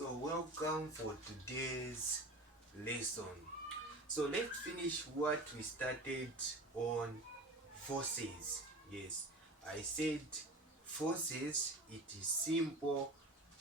So welcome for today's lesson. So let's finish what we started on forces. Yes, I said forces, it is simple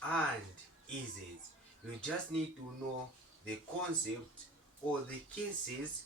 and easy. You just need to know the concept or the cases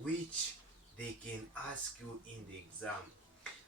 which they can ask you in the exam.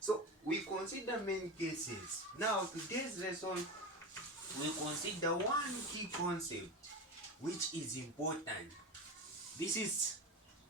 So we consider many cases. Now today's lesson we consider one key concept which is important. This is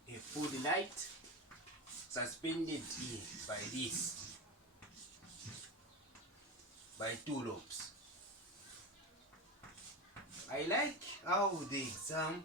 a floodlight suspended here by two ropes. I like how the exam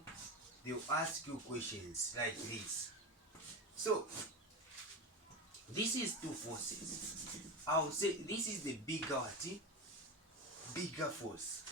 they'll ask you questions like this. So this is two forces. I'll say this is the bigger force.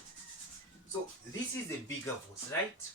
So this is the bigger force, right?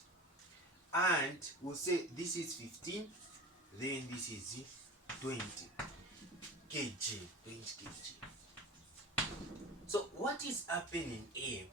And we'll say this is 15, then this is 20 kg. So what is happening here?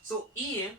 So here,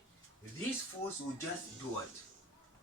this force will just do what?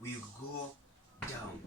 Will go down.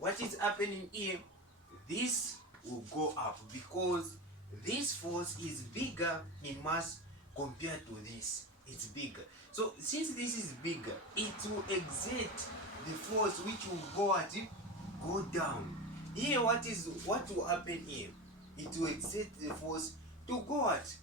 What is happening here? This will go up because this force is bigger in mass compared to this. It's bigger. So since this is bigger, it will exert the force which will go down. Here, what will happen here? It will exert the force to go what?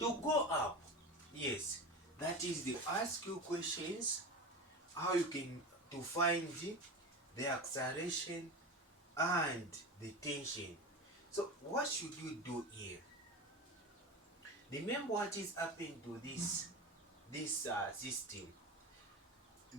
To go up. Yes, that is the ask you questions how you can to find the acceleration and the tension. So what should you do here? Remember what is happening to this system.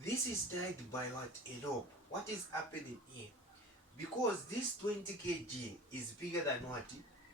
This is tied by what? A rope. What is happening here? Because this 20 kg is bigger than what?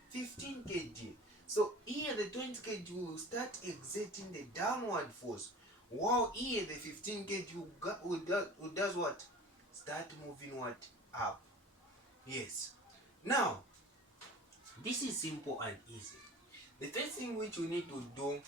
15 kg. So here the 20 kg will start exerting the downward force, while here the 15 kg will does what? Start moving what? Up. Yes. Now, this is simple and easy. The first thing which you need to do,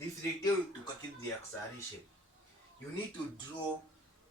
if they tell you to calculate the acceleration, you need to draw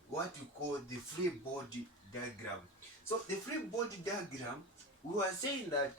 what you call the free body diagram. So the free body diagram, we are saying that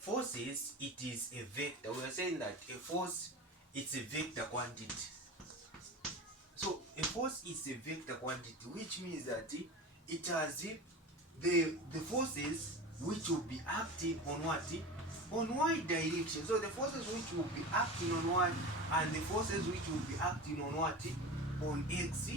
forces, it is a vector. We are saying that a force, it's a vector quantity. So a force is a vector quantity, which means that it has the forces which will be acting on what? On y direction. So the forces which will be acting on y and the forces which will be acting on what? On x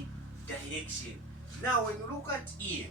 direction. Now when you look at here,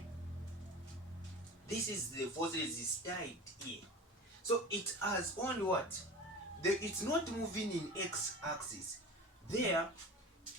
this is the forces is tied here. So it has only what? It's not moving in x axis. There,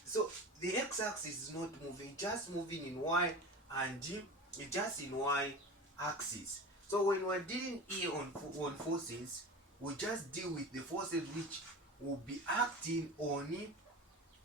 so the x axis is not moving, just moving in y and just in y axis. So when we're dealing here on forces, we just deal with the forces which will be acting on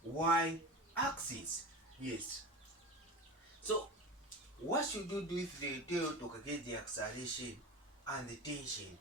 y axis. Yes. So what should you do if they tell you to calculate the acceleration and the tension?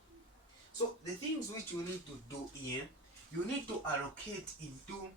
So the things which you need to do here, you need to allocate into.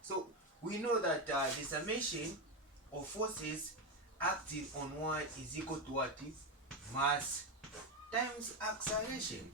So we know that the summation of forces acting on y is equal to what? Mass times acceleration.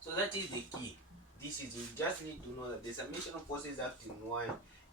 So that is the key. This is, you just need to know that the summation of forces acting on y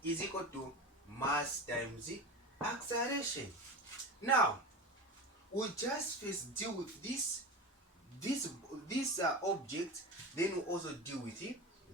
is equal to mass times acceleration. Now we'll just first deal with this object, then we'll also deal with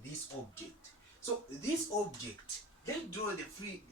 this object. So this object, let's draw the free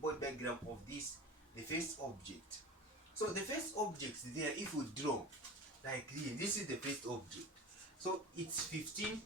body diagram of this, the first object. So the first object there, if we draw like this is the first object. So it's 15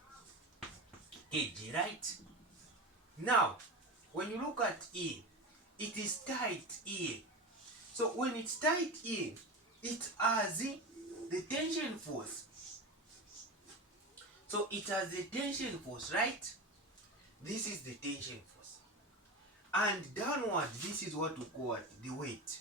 kg, right? Now when you look at E, it is tight here. So when it's tight here, it has the tension force. So it has the tension force, right? This is the tension force. And downward, this is what we call the weight,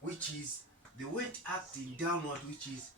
which is the weight acting downward, which is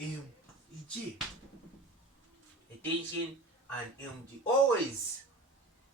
mg. The tension and mg. Always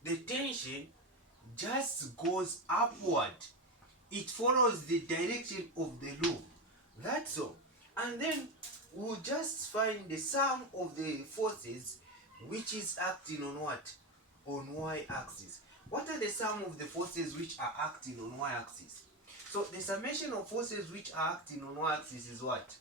the tension just goes upward. It follows the direction of the loop. That's all. And then we'll just find the sum of the forces which is acting on what? On y-axis. What are the sum of the forces which are acting on y-axis? So the summation of forces which are acting on y-axis is what?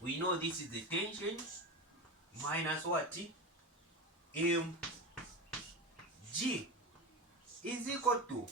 We know this is the tension minus what? mg is equal to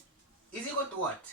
what?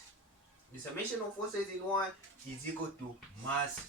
The summation of forces in y is equal to mass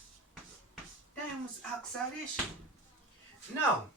times acceleration. Now,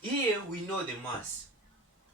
here we know the mass,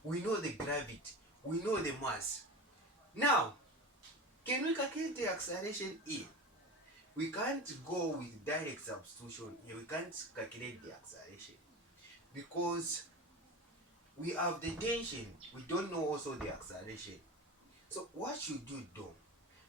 we know the gravity, we know the mass. Now, can we calculate the acceleration here? We can't go with direct substitution here. We can't calculate the acceleration because we have the tension. We don't know also the acceleration. So what should you do?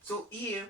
So here,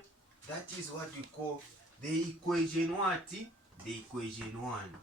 that is what we call the equation what? The equation 1.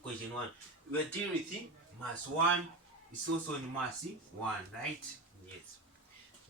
Equation 1. We are dealing with mass 1 is also in mass 1, right? Yes.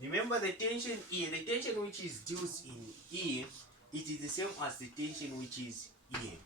Remember the tension here. The tension which is due in here, it is the same as the tension which is here.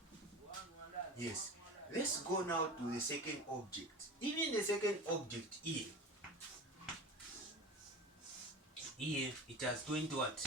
Yes. Let's go now to the second object. Even the second object here. Here it has 20 what?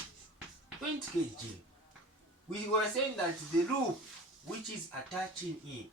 20 kg. We were saying that the loop which is attaching here,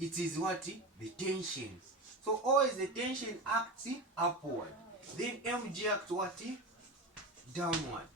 it is what? The tension. So always the tension acts upward. Then mg acts what? Downward.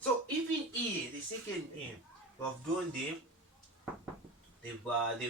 So even here, the second we have drawn the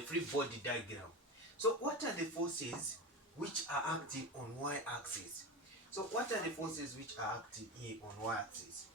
free body diagram. So what are the forces which are acting on y-axis? So what are the forces which are acting here on y-axis?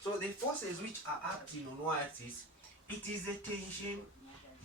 So the forces which are acting on y-axis, it is the tension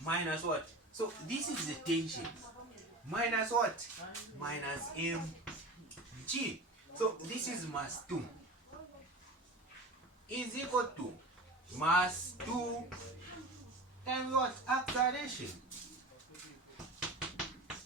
minus what? So this is the tension minus what? Minus mg. So this is mass 2 is equal to mass 2 times what? Acceleration.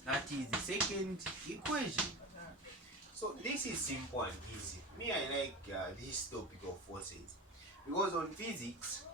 That is the second equation. So this is simple and easy. Me, I like this topic of forces because on physics,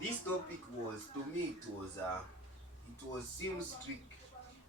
this topic was, to me, it was seems tricky.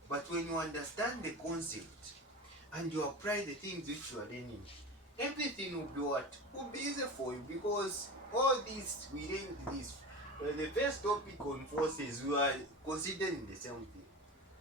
But when you understand the concept and you apply the things which you are learning, everything will be what? Will be easy for you because all this, we learned this. The first topic on forces, we are considering the same thing.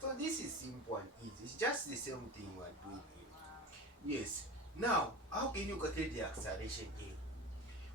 So this is simple and easy. It's just the same thing we are doing here. Yes. Now, how can you calculate the acceleration here?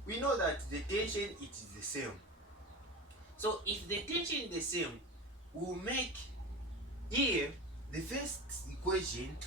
We know that the tension, it is the same. So if the tension is the same, we'll make here the first equation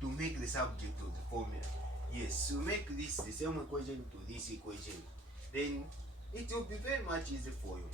to make the subject of the formula. Yes, so make this the same equation to this equation. Then it will be very much easy for you.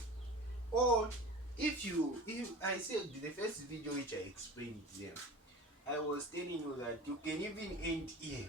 Or if I said the first video which I explained there, I was telling you that you can even end here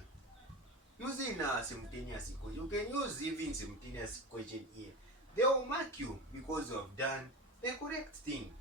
using a simultaneous equation. You can use even simultaneous equation here. They will mark you because you have done the correct thing.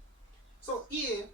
So here,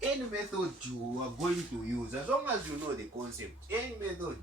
any method you are going to use, as long as you know the concept, any method,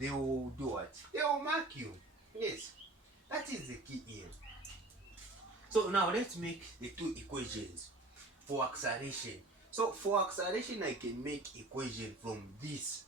they will do what? They will mark you. Yes, that is the key here. So now let's make the two equations for acceleration. So for acceleration, I can make equation from this.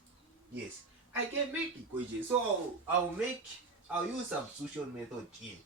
Yes, I can make equation. So I'll use substitution method here.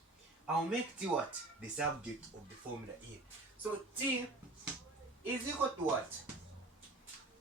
I'll make T what? The subject of the formula here. So T is equal to what?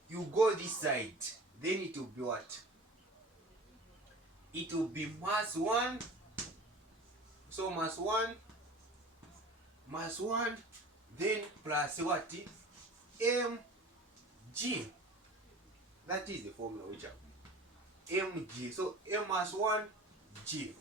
You go this side, then it will be what? It will be mass 1. So mass 1, then plus what? Mg. That is the formula which I have. Mg. So M mass 1 G.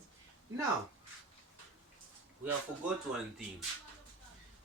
Now we have forgot one thing.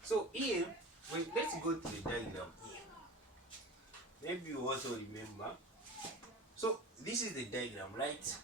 So here, let's go to the diagram here. Maybe you also remember. So this is the diagram, right?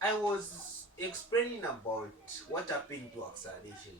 I was explaining about what happened to acceleration.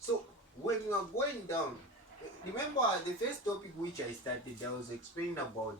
So when you are going down, remember the first topic which I started, I was explaining about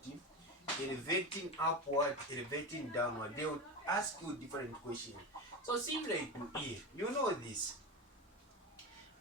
elevating upward, elevating downward. They would ask you different questions. So similar to E, you know this.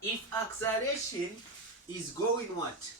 If acceleration is going what?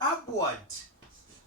Upward.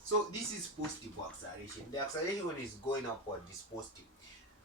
So this is positive acceleration. The acceleration when is going upward is positive.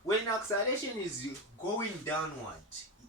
When acceleration is going downward,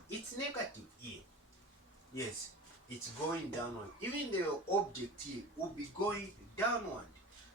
it's negative here. Yes, it's going downward. Even the object here will be going downward.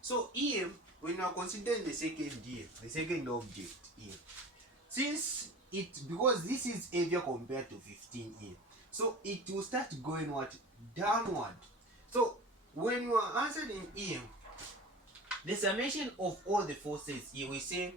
So here, when you are considering the second here, the second object here, since it, because this is heavier compared to 15 here, so it will start going what? Downward. So when you are answering here, the summation of all the forces here, we say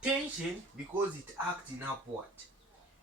tension because it acting upward,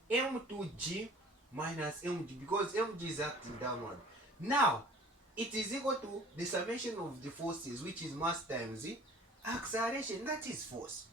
m2g minus mg because mg is acting downward. Now it is equal to the summation of the forces, which is mass times the acceleration, that is force.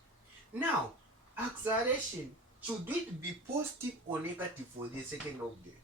Now acceleration, should it be positive or negative for the second object?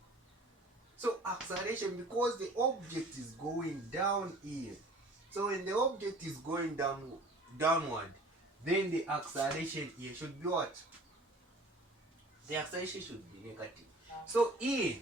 So acceleration, because the object is going down here, so when the object is going downward, then the acceleration here should be what? The acceleration should be negative. So E,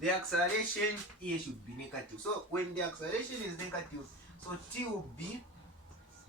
the acceleration here should be negative. So when the acceleration is negative, so T will be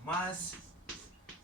mass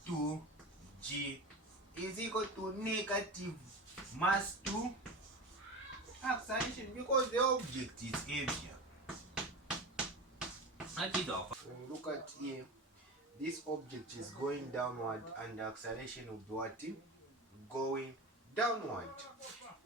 2g is equal to negative mass 2 acceleration, because the object is heavier. When we look at here, this object is going downward and the acceleration will be what? Going downward.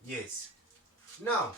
Yes. Now,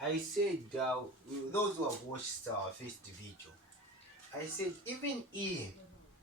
I said, those who have watched our first video, I said even here,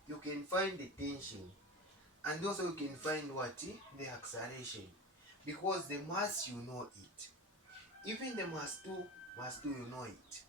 you can find the tension and also you can find what? The acceleration. Because the mass, you know it. Even the mass 2, you know it.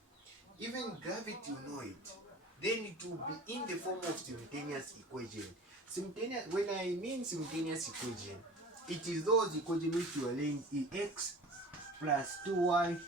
Even gravity, you know it. Then it will be in the form of simultaneous equation. Simultaneous, when I mean simultaneous equation, it is those equations which you are laying x plus 2y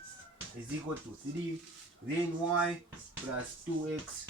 is equal to 3, then y plus 2x,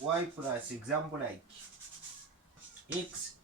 y plus, example like x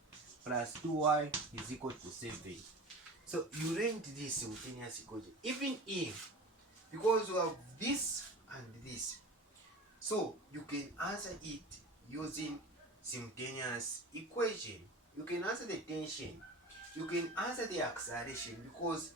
plus 2y is equal to 7. So you rent this simultaneous equation. Even if, because you have this and this, so you can answer it using simultaneous equation. You can answer the tension, you can answer the acceleration, because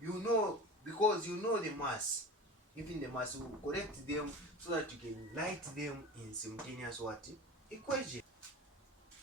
you know the mass. Even the mass, will correct them so that you can write them in simultaneous what? Equation.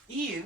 Here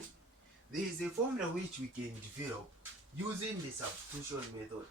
there is a formula which we can develop using the substitution method.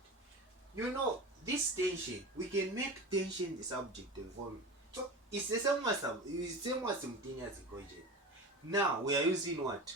You know this tension, we can make tension the subject of the formula. So it's the same as simultaneous equation. Now we are using what?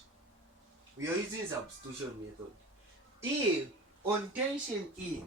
We are using substitution method. If on tension E,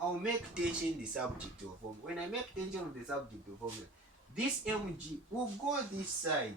I'll make tension the subject of formula. When I make tension of the subject of formula, this mg will go this side.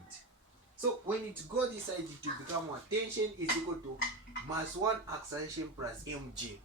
So when it goes this side, it will become what? Tension is equal to mass 1 acceleration plus mg.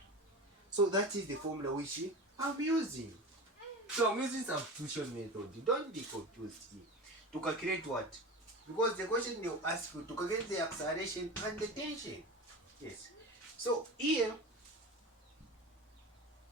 So that is the formula which I'm using. So I'm using substitution method. Don't be confused here. To calculate what? Because the question they will ask you to calculate the acceleration and the tension. Yes. So here,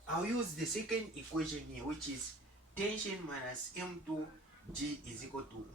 I'll use the second equation here, which is tension minus m2g is equal to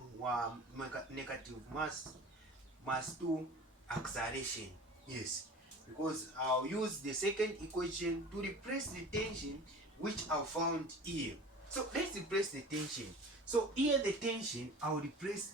negative mass 2 acceleration. Yes. Because I'll use the second equation to replace the tension which I found here. So let's replace the tension. So here the tension I'll replace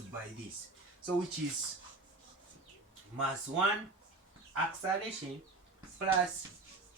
by this. So which is mass 1 acceleration plus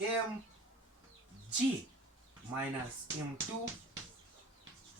mg minus m2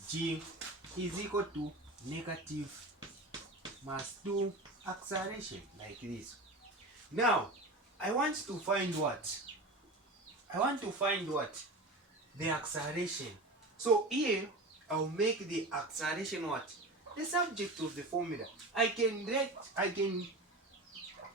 g is equal to negative mass 2 acceleration, like this. Now I want to find what? The acceleration. So here I'll make the acceleration what? The subject of the formula. I can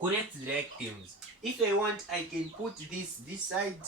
connect the like terms. If I want, I can put this side,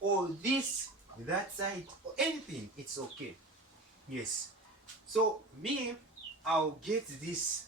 or this that side, or anything. It's okay. Yes. So me, I'll get this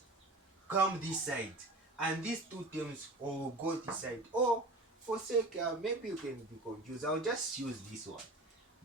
come this side, and these two terms will go this side. Or for sake, maybe you can be confused, I'll just use this one,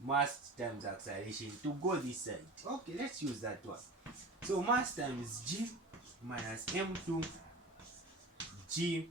mass times acceleration, to go this side. Okay, let's use that one. So mass times g minus m2 g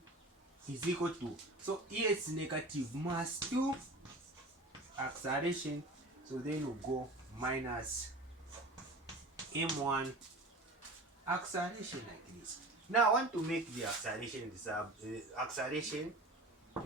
is equal to, so here it's negative mass 2 acceleration, so then we'll go minus m1 acceleration, like this. Now I want to make the acceleration the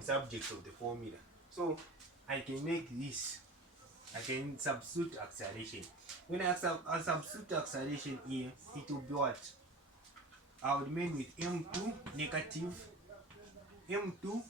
subject of the formula. So I can make this, I can substitute acceleration. When I substitute acceleration here, it will be what? I will remain with m2 negative m2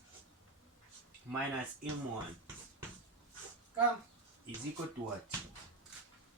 minus m1 come is equal to what?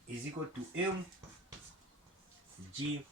Is equal to m g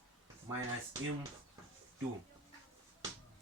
minus m2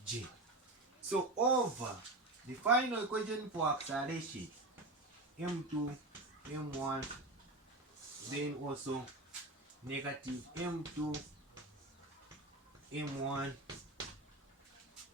g. So over the final equation for acceleration, m2 m1, then also negative m2 m1.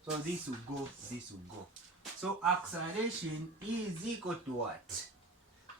So this will go, this will go. So acceleration is equal to what?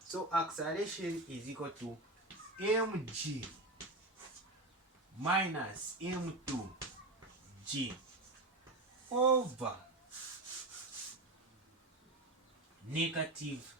So acceleration is equal to mg minus m2 g over negative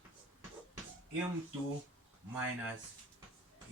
m2 minus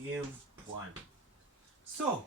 m1. So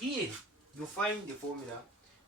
here you find the formula.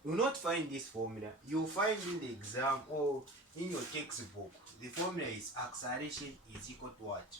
You will not find this formula. You will find in the exam or in your textbook. The formula is acceleration is equal to what?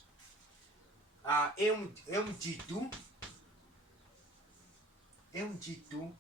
mg2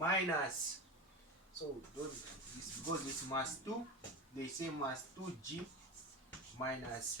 minus, so this, because it's mass 2, they say mass 2g minus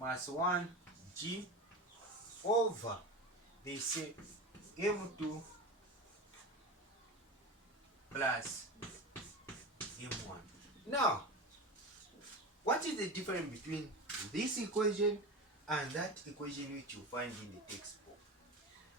mass 1g over, they say m2 plus m1. Now, what is the difference between this equation and that equation which you find in the textbook?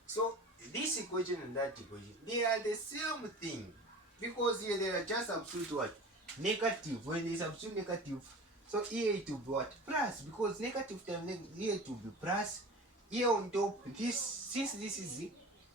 So this equation and that equation, they are the same thing, because here they are just substitute what? Negative. When they substitute negative, so here it will be what? Plus, because negative times here it will be plus. Here on top, this, since this is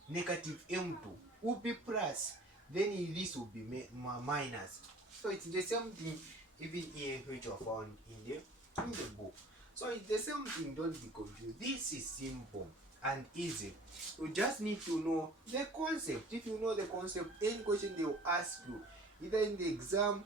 negative m2, will be plus. Then this will be minus. So it's the same thing even here which you found in the book. So it's the same thing, don't be confused. This is simple and easy. You just need to know the concept. If you know the concept, any question they will ask you, either in the exam,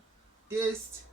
test,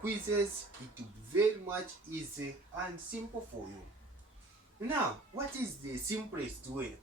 quizzes, it will be very much easy and simple for you. Now, what is the simplest way,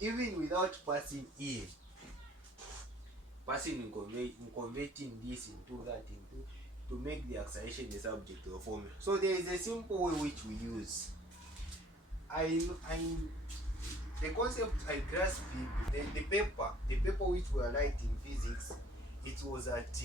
even without passing in? Passing in converting this into that, into to make the acceleration the subject of the formula. So there is a simple way which we use. The concept I grasp, the paper which we are writing physics, it was at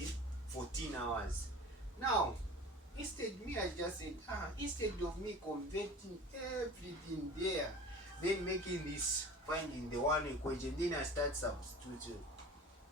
14 hours. Now, instead me, I just said, instead of me converting everything there, then making this, finding the one equation, then I start substituting.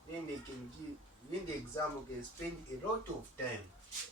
Then they can give, in the exam you can spend a lot of time.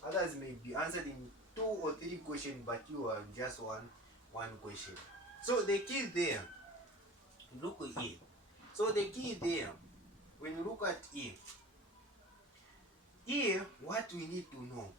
Others may be answering 2 or 3 questions, but you are just one question. So the key there, look here. So the key there, when you look at here, what we need to know,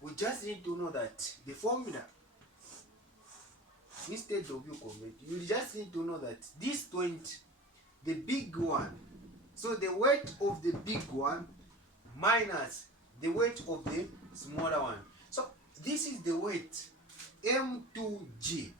we just need to know that the formula, instead of you convert, you just need to know that this 20, the big one, so the weight of the big one minus the weight of the smaller one. So this is the weight m2g.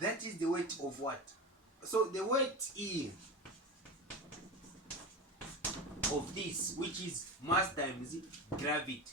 That is the weight of what? So the weight E of this, which is mass times gravity,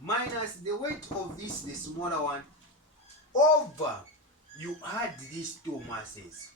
minus the weight of this, the smaller one, over, you add these two masses.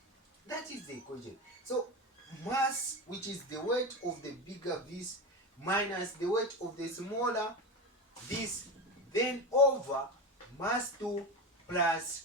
That is the equation. So mass, which is the weight of the bigger this, minus the weight of the smaller, this, then over mass 2 plus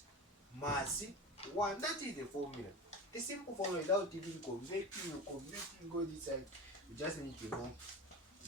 mass 1. That is the formula. The simple formula without even converting go this side. You just need to know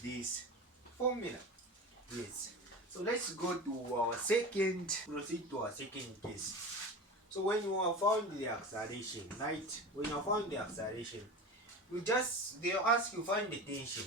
this formula. Yes. So let's go to our proceed to our second case. So when you have found the acceleration, right? When you have found the acceleration, they'll ask you find the tension.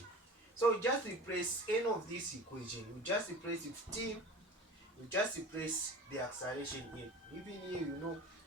So you just replace any of this equation. You just replace 15. You just replace the acceleration here. Even here,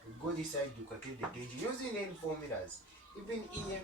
you go this side, you calculate the tension using any formulas. Even here,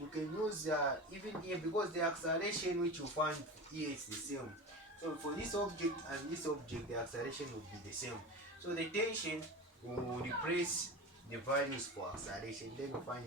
you can use even here, because the acceleration which you find here is the same. So for this object and this object, the acceleration will be the same. So the tension will replace the values for acceleration. Then you find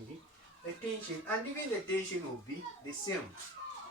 the tension, and even the tension will be the same.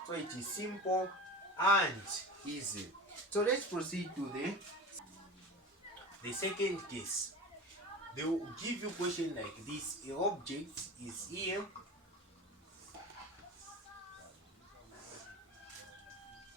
So it is simple and easy. So let's proceed to the second case. They will give you a question like this. A object is here.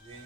Then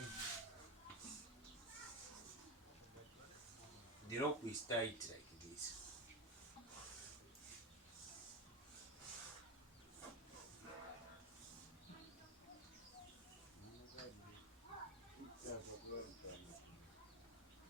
the rope is tied like this.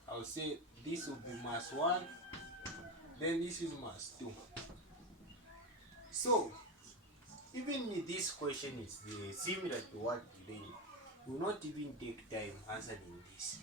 I'll say this will be mass 1, then this is mass 2. So even this question is similar to what you did. You will not even take time answering this.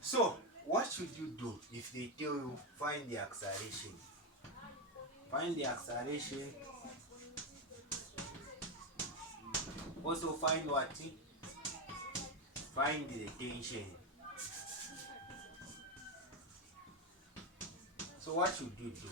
So what should you do if they tell you find the acceleration? Find the acceleration. Also find what? Find the tension. So what should you do?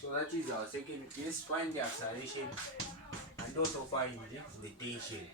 So that is our second case. Find the acceleration and also find the tension.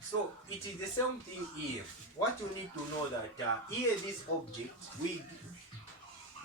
So it is the same thing here. What you need to know that here this object,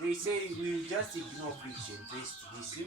they say we just ignore friction first. This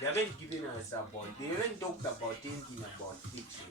they haven't given us they haven't talked about anything about friction.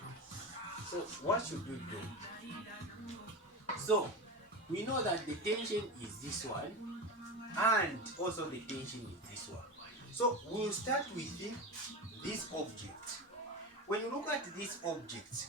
So what should we do? So we know that the tension is this one, and also the tension is this one. So we'll start with this object. When you look at this object,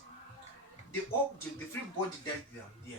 the free body diagram there,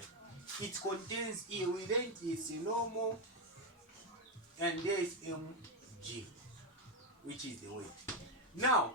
it contains here, we learned it's a normal, and there is mg, which is the weight. Now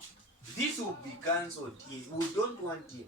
this will be cancelled here. We don't want it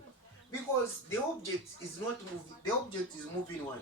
because the object is not moving. The object is moving one.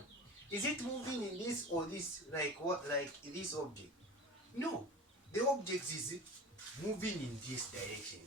Is it moving in this or this, like what, like this object? No, the object is moving in this direction.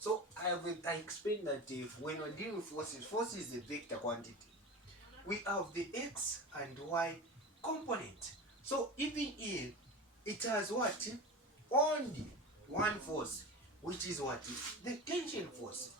So I explained that if when we're dealing with force is the vector quantity. We have the x and y component. So even here, it has what? Only one force, which is what? The tension force.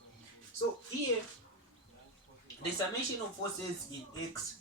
So here, the summation of forces in x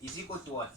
is equal to what?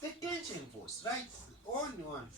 The tension force, right? Only one.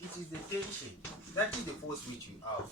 It is the tension. That is the force which you have.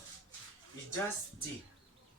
It's just T.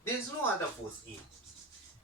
There's no other force in.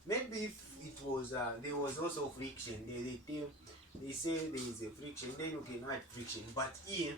Maybe if it was there was also friction, they say there is a friction, then you can add friction. But here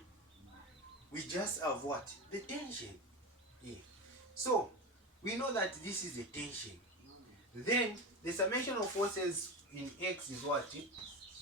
we just have what? The tension. Here. So we know that this is the tension. Then the summation of forces in x is what?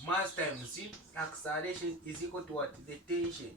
Mass times acceleration is equal to what? The tension.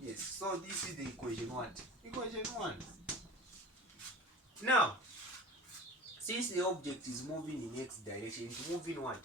Yes. So this is the equation what? Equation 1. Now, since the object is moving in x direction, it's moving what?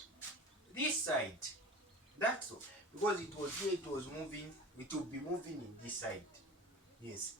This side. That's all. Because it was here, it was moving, it will be moving in this side. Yes.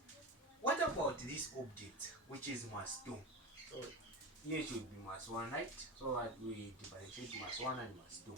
What about this object, which is mass 2? So here it should be mass 1, right? So that we differentiate mass 1 and mass 2.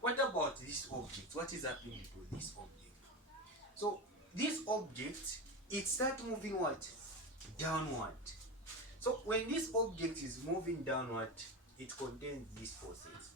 What about this object? What is happening to this object? So this object, it starts moving what? Downward. So when this object is moving downward, it contains these forces,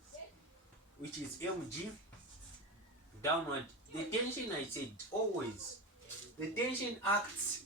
which is mg downward. The tension, I said always, the tension acts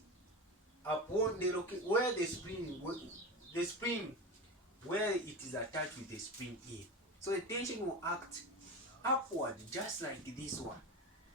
upon the where the spring where it is attached with the spring A. So the tension will act upward just like this one.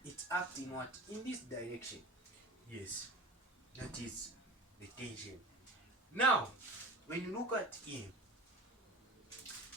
It's acting what? In this direction. Yes, that is the tension. Now, when you look at A,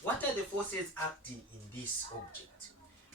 what are the forces acting in this object?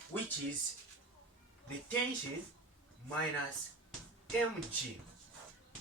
Which is the tension minus mg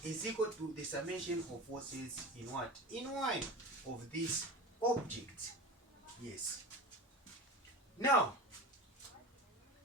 is equal to the summation of forces in what? In Y of this object. Yes. Now,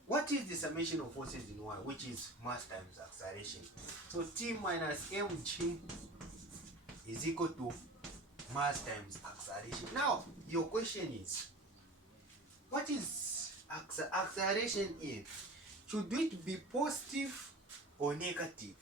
what is the summation of forces in Y? Which is mass times acceleration. So T minus mg is equal to mass times acceleration. Now, your question is, what is acceleration in? Should it be positive or negative?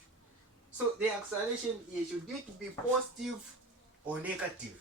So the acceleration here, should it be positive or negative?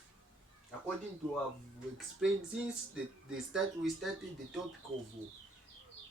According to what I've explained since we started the topic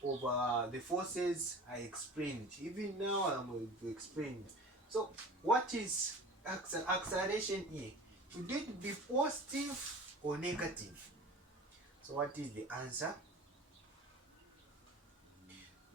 of the forces, I explained. Even now I'm going to explain. So what is acceleration here? Should it be positive or negative? So what is the answer?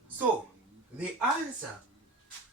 So the answer,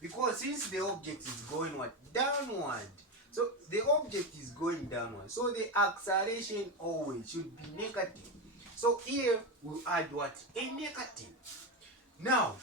because since the object is going what? Downward. So the object is going downward. So the acceleration always should be negative. So here we'll add what? A negative. Now,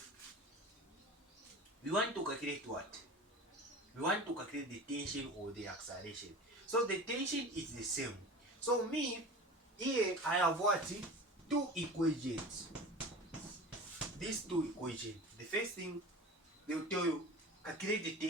we want to calculate what? We want to calculate the tension or the acceleration. So the tension is the same. So me, here I have what? Two equations. These two equations. The first thing, they will tell you, calculate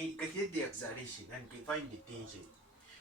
the acceleration and find the tension.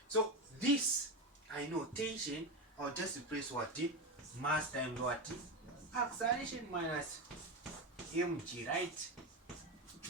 So this, I know tension, I'll just replace what? Mass times what? Acceleration minus mg, right?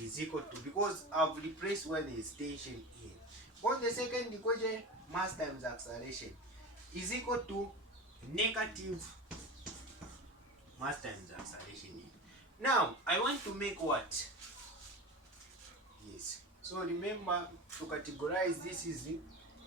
Is equal to, because I've replaced where there is tension here. On the second equation, mass times acceleration is equal to negative mass times acceleration here. Now, I want to make what? Yes. So remember to categorize, this is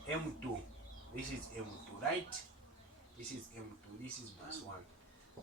M2. This is M2, right? This is M2. This is mass 1.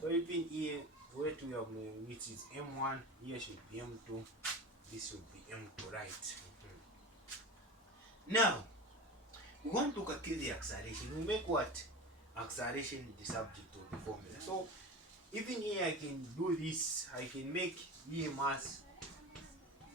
So even here, where we have which is M1, here should be M2. This should be M2, right? Now, we want to calculate the acceleration. We make what? Acceleration the subject of the formula. So even here I can do this. I can make here mass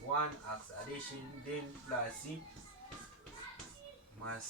1 acceleration, then plus mass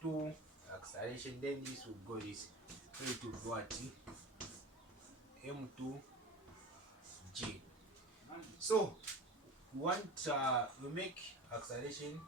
2 acceleration, then this will go this. So it will go what? M2G. So we want we make acceleration.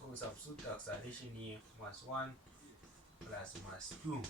So we substitute acceleration here, mass 1 plus mass 2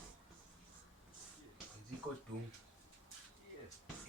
is equal to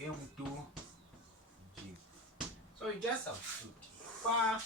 M2G. So you just substitute for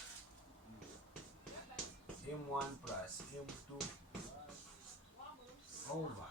M1 plus M2 over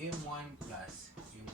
M1 plus M2.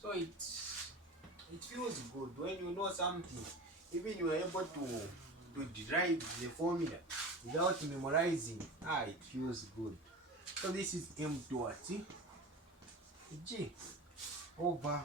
So it feels good when you know something. Even you are able to derive the formula without memorizing. It feels good. So this is M2 G over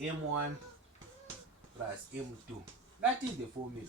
M1 plus M2. That is the formula.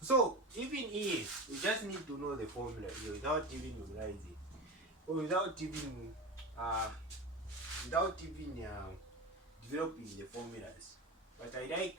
So even here, you just need to know the formula here without even memorizing, or without even developing the formulas. But I like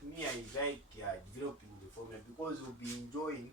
developing the formula, because you'll be enjoying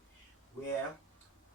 where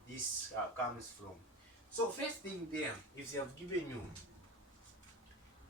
this comes from. So first thing there, if they have given you,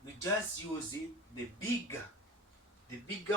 we just use the bigger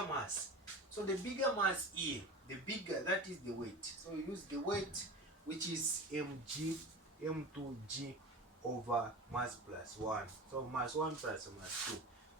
mass. So the bigger mass here, the bigger, that is the weight. So you use the weight, which is M2G over mass plus 1. So mass 1 plus mass 2.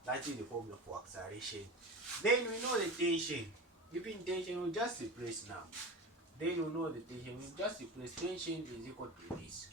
That is the formula for acceleration. Then we know the tension. Given tension, we just replace now. Then we know the tension. We just replace tension is equal to this.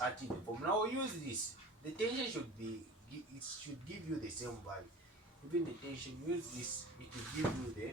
That is the formula. Now we use this. The tension should give you the same value. even the tension, use this, it will give you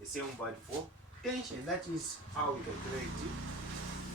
the same value for tension. That is how we calculate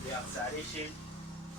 the acceleration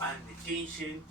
and the tension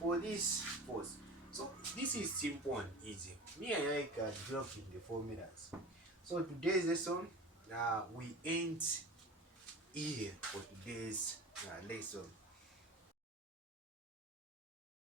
for this force. So this is simple and easy. Me and I can drop in the formulas. So today's lesson, we end here for today's lesson.